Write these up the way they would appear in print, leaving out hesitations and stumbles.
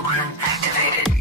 Program activated.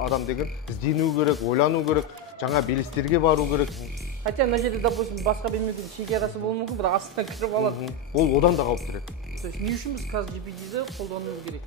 Адам деген іздену керек, ойлану керек, жаңа белестерге бару керек. Хотя на жерде, допустим, басқа білмеудің шекарасы болуы мүмкін, бірақ астынан кіріп алады. Ол одан да қауіптірек. То есть не үшін біз қазір GPT-ді қолдануымыз керек.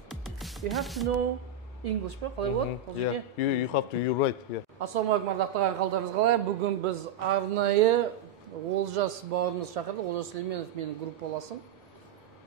You have to know English па? Қалай болады? Yeah, you have to, you're right. Yeah. Ассалаумағалейкум, ардақтаған қалдарыңыз қалай? Бүгін біз арнайы Олжас бауырымыз шақырды. Олжас Сүлейменов менің группаласым.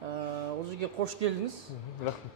Ол жерге қош келдіңіз. Рахмет.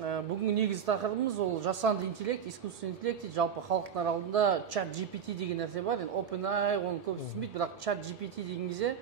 Бүгін негізгі тақырыбымыз ол жасанды интеллект, искусственный интеллект дейді. Жалпы халықтың алдында чат GPT деген нәрсе бар. Енді OpenAI оны көп түсінбейді, бірақ чат GPT деген кезде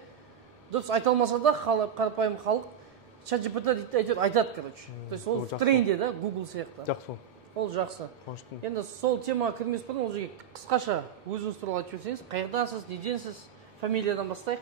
дұрыс айта алмаса да қарапайым халық чат GPT дейді, айтады, короче. То есть ол в тренде да, Google сияқты. Жақсы. Ол жақсы. Қуаныштымын. Енді сол темаға кірмес бұрын ол жерге қысқаша өзіңіз туралы айтып жіберсеңіз, қайдасыз, неденсіз, фамилиядан бастайық.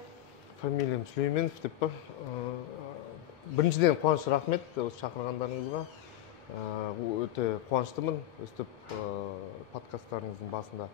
Фамилиям Сүлейменов деп па. Біріншіден қуаныш рахмет осы шақырғандарыңызға. Өте қуаныштымын. Өстіп подкасттарыңыздың басында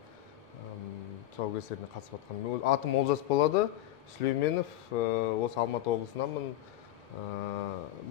тұсаукесеріне қатысып жатқаным. Атым Олжас болады. Сүлейменов, осы Алматы облысынанмын.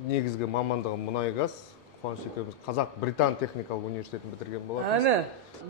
Негізгі мамандығым мұнай-газ. Қуаныш екеуміз Қазақ-Британ техникалық университетін бітірген болатынбыз. Әне,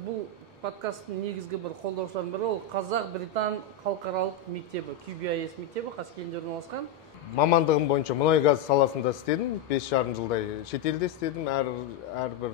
бұл подкасттың негізгі бір қолдаушылардың бірі ол Қазақ-Британ халықаралық мектебі, QBIS мектебі, Қаскелеңде орналасқан. Мамандығым бойынша мұнай-газ саласында істедім. 5,5 жылдай шетелде істедім, әрбір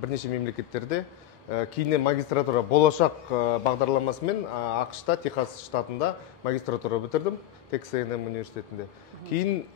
бірнеше мемлекеттерде. Кейіннен магистратура болашақ бағдарламасымен ақш-та, Техас штатында магистратура бітірдім, Texas A&M университетінде. Кейін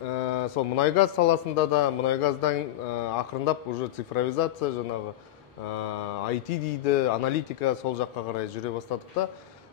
сол мұнай-газ саласында да, мұнай-газдан ақырындап уже цифровизация, жаңағы IT дейді, аналитика сол жаққа қарай жүре бастадық та.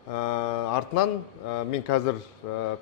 Артынан мен қазір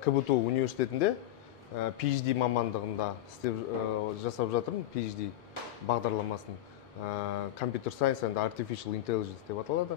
КБТУ университетінде PhD мамандығында жасап жатырмын, PhD бағдарламасын. Computer Science and Artificial Intelligence деп аталады.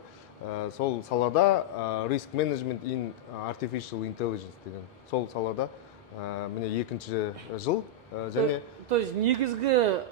Сол салада Risk Management in Artificial Intelligence деген. Сол салада міне екінші жыл. Және То есть негізгі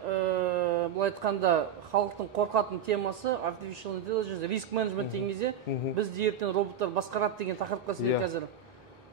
былай айтқанда халықтың қорқатын темасы Artificial Intelligence, Risk Management деген кезде бізді ертең роботтар басқарады деген тақырыпқа сіздер қазір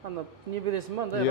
ана не бересің ба, андай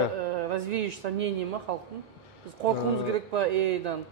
развеешь сомнение ма халықтың? Біз қорқуымыз керек па AI-дан?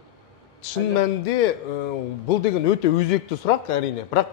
Шын мәнінде бұл деген өте өзекті сұрақ әрине. Бірақ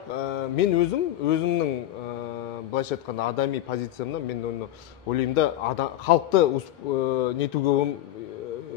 мен өзімнің былайша айтқанда адами позициямда мен оны ойлаймын да, халықты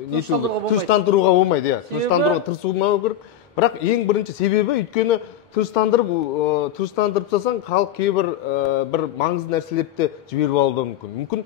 тыныштандыруға болмайды, тыныштандыруға тырысылмау керек. Бірақ ең бірінші себебі өйткені тыныштандырып тастасаң, халық кейбір бір маңызды нәрселерді жіберіп алуы мүмкін. Мүмкін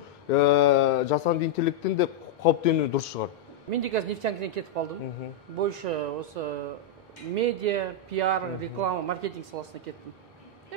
жасанды интеллекттен де қауіптену дұрыс шығар. Мен де қазір нефтянкіден кетіп қалдым. Больше осы медиа, пиар, реклама, маркетинг саласына кеттім.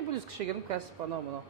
Плюс кішігірім кәсіп, анау.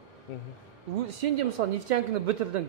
Сен де мысалы нефтянкіні бітірдің.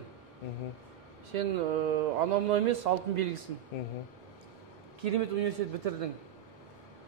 Сен анау емес, алтын белгісін. Керемет университет бітірдің.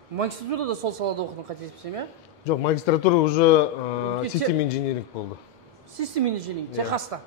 Магистратурада сол салада оқыдың, қателеспесем, иә? Жоқ, магистратура уже систем инжиниринг болды. Систем инжиниринг, Техаста.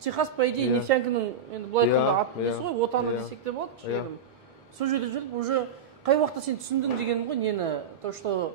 Техас, по идее, Yeah. нефтянкінің, енді былай айтқанда атын Yeah. білесіз ғой, отаны десек те болады, кішігірім. Сол жерде жүріп, уже қай уақытта сен түсіндің дегенім ғой, нені, то, что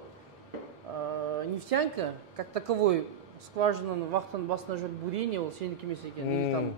нефтянка, как таковой, скважинаның вахтаның басына жүріп бурение, ол сенікі емес екен, или там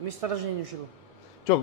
месторождение жүру. Жоқ,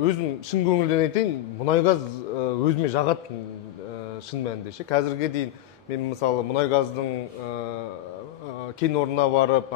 өзім шын көңілден айтайын, мұнай-газ өзіме жағатын шын мәнінде ше. Қазірге дейін мен мысалы мұнай-газдың кен орнына барып,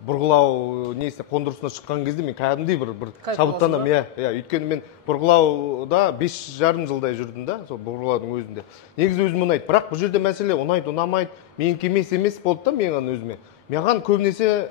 бұрғылау несіне қондырысына шыққан кезде мен кәдімгідей бір шабыттанам. Өйткені мен бұрғылауда 5,5 жылдай жүрдім да, сол бұрғылаудың өзінде. Негізі өзім ұнайды. Бірақ бұл жерде мәселе ұнайды, ұнамайды, менікі емес болды да менің өзіме. Маған көбінесе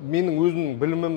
менің өзімнің білімім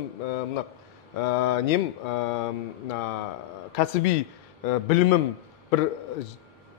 кәсіби білімім бір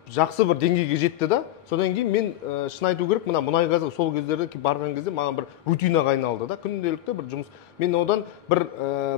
жақсы бір деңгейге жетті да. Содан кейін мен шын айту керек, мұнай-газға сол кездерде барған кезде маған бір рутинаға айналды да, күнделікті бір жұмыс. Мен одан бір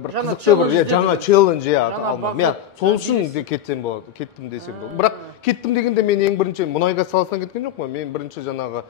қызықты бір жаңа челлендж алмадым. Мен сол үшін кеттім десем болады. Бірақ кеттім дегенде мен ең бірінші мұнай-газ саласынан кеткен жоқпын. Мен бірінші жаңағы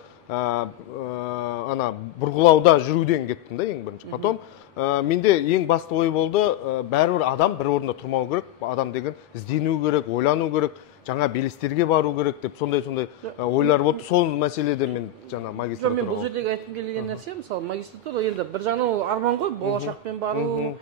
бұрғылауда жүруден кеттім да ең бірінші. Потом менде ең басты ой болды, бәрібір адам бір орында тұрмау керек. Адам деген іздену керек, ойлану керек. жаңа белестерге бару керек деп сондай ойлар болды. Сол мәселеде мен жаңа магистратура. Мен бұл жердегі айтқым келген нәрсе, мысалы магистратура енді бір жағынан ол арман ғой, болашақпен бару,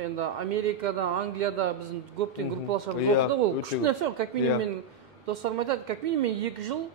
енді Америкада, Англияда біздің көптен группаластарымыз Иә, оқыды, ол өте күшті көп. нәрсе ғой. Как минимум Иә. менің достарым айтады, как минимум мен 2 жыл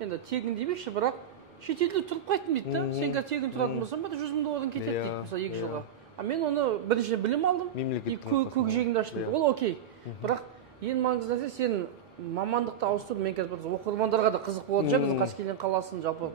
енді тегін демекші, бірақ шетелде тұрып қайттым дейді да. Сен қазір тегін тұратын болсаң, бәрі 100 мың доллардан кетеді дейді, Иә, мысалы 2 иә. жылға. А мен оны бірінші білім алдым, и Мемлекеттің көкжиегімді аштым. Иә. Ол окей. Бірақ ең маңызды нәрсе сен мамандықты ауыстыру. Мен қазір бір оқырмандарға да қызық болады шығар, біздің Қаскелең қаласының жалпы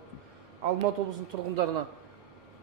Алматы облысының тұрғындарына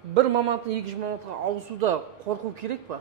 бір мамандықтан екінші мамандыққа ауысуда қорқу керек па?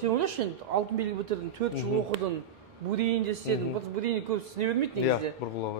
Сен ойлашы, енді алтын белгі бітірдің, 4 жыл оқыдың, бурение істедің. Бурение көп түсіне бермейді негізде.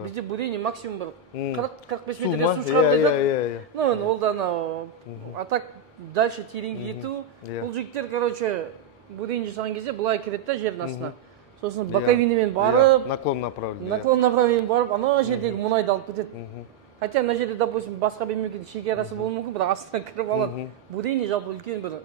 Бізде бурение максимум бір 40-45 метрден су шығарып айтады. Ну, ол да анау, а так дальше тереңге кету. Бұл жігіттер, короче, бурение жасаған кезде былай кіреді да жердің астына. Сосын боковинамен барып, наклон направлениемен барып, ана жердегі мұнайды алып кетеді. Хотя мына жерде, допустим, басқа мемлекеттің шекарасы болуы мүмкін, бірақ астынан кіріп алады. Бурение жалпы үлкен бір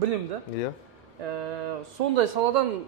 білім да. Сондай саладан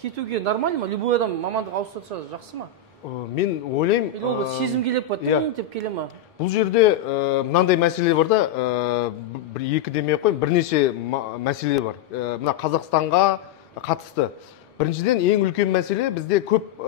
кетуге нормально ма? Любой адам мамандық ауыстырса жақсы ма? Мен ойлаймын, или ол сезім келіп па, деп келе ма? Бұл жерде мынандай мәселе бар да, бір екі демей ақ қойын, бірнеше мәселе бар. Мына Қазақстанға қатысты. Біріншіден, ең үлкен мәселе, бізде көп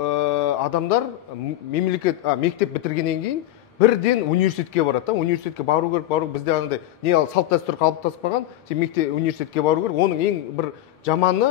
адамдар мектеп бітіргеннен кейін бірден университетке барады. Университетке бару керек, бізде андай не салт дәстүр қалыптаспаған, сен университетке бару керек. Оның ең бір жаманы,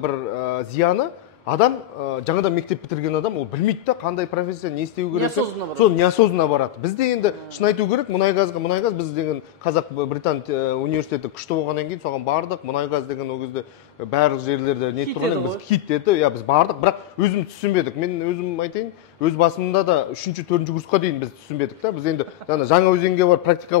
бір зияны, адам жаңадан мектеп бітірген адам, ол білмейді да қандай профессия, не істеу керек. Сол неосознанно барады. Бізде енді шын айту керек, мұнайгаз біз деген Қазақ-Британ университеті күшті болғаннан кейін соған бардық. Мұнайгаз деген ол кезде барлық жерлерде не тұрғаннан біз хит еді. Біз бардық, бірақ өзіміз түсінбедік. Мен өзім айтайын, өз басымда да 3-4 курсқа дейін біз түсінбедік та. Біз енді жаңа өзенге барып практика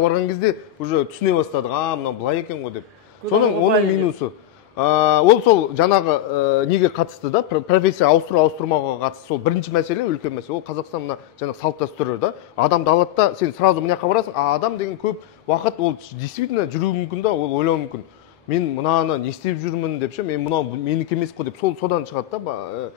барған кезде уже түсіне бастадық. Мынау былай екен ғой деп. Соның оның минусы. Ол сол жаңағы неге қатысты да, профессия ауыстырмауға қатысты сол бірінші мәселе, үлкен мәселе. Ол Қазақстан жаңағы салт дәстүрі да. Адамды алады да, сен сразу мына жаққа барасың, адам деген көп уақыт ол действительно жүруі мүмкін да, ол ойлауы мүмкін. Мен мынаны не істеп жүрмін депші, мен мынау менікі емес қой деп содан шығады да,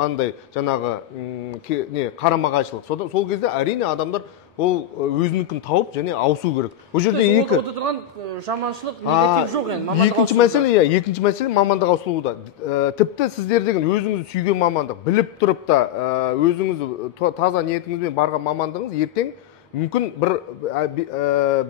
андай жаңағы қарама-қайшылық. Сол кезде әрине адамдар ол өзінікін тауып және ауысу керек. Ол жерде екі отырған жаманшылық негатив жоқ енді. Екінші мәселе мамандық ауысуында. Тіпті сіздер деген өзіңіз сүйген мамандық, біліп тұрып та өзіңіз таза ниетіңізбен барған мамандығыңыз ертең мүмкін бір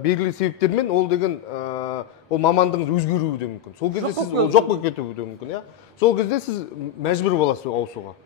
белгілі себептермен ол деген ол мамандығыңыз өзгеруі де мүмкін. Сол кезде сіз жоқ болып кетуі де мүмкін. Сол кезде сіз мәжбүр боласыз ауысуға.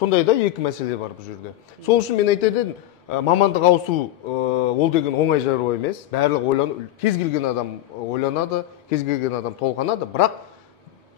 Сондай да екі мәселе бар бұл жерде. Сол үшін мен айтар едім, мамандық ауысу ол деген оңай шаруа емес. Барлық ойлану, кез келген адам ойланады, кез келген адам толғанады, бірақ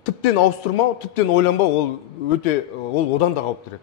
тіптен ауыстырмау, тіптен ойланбау ол одан да қауіптірек.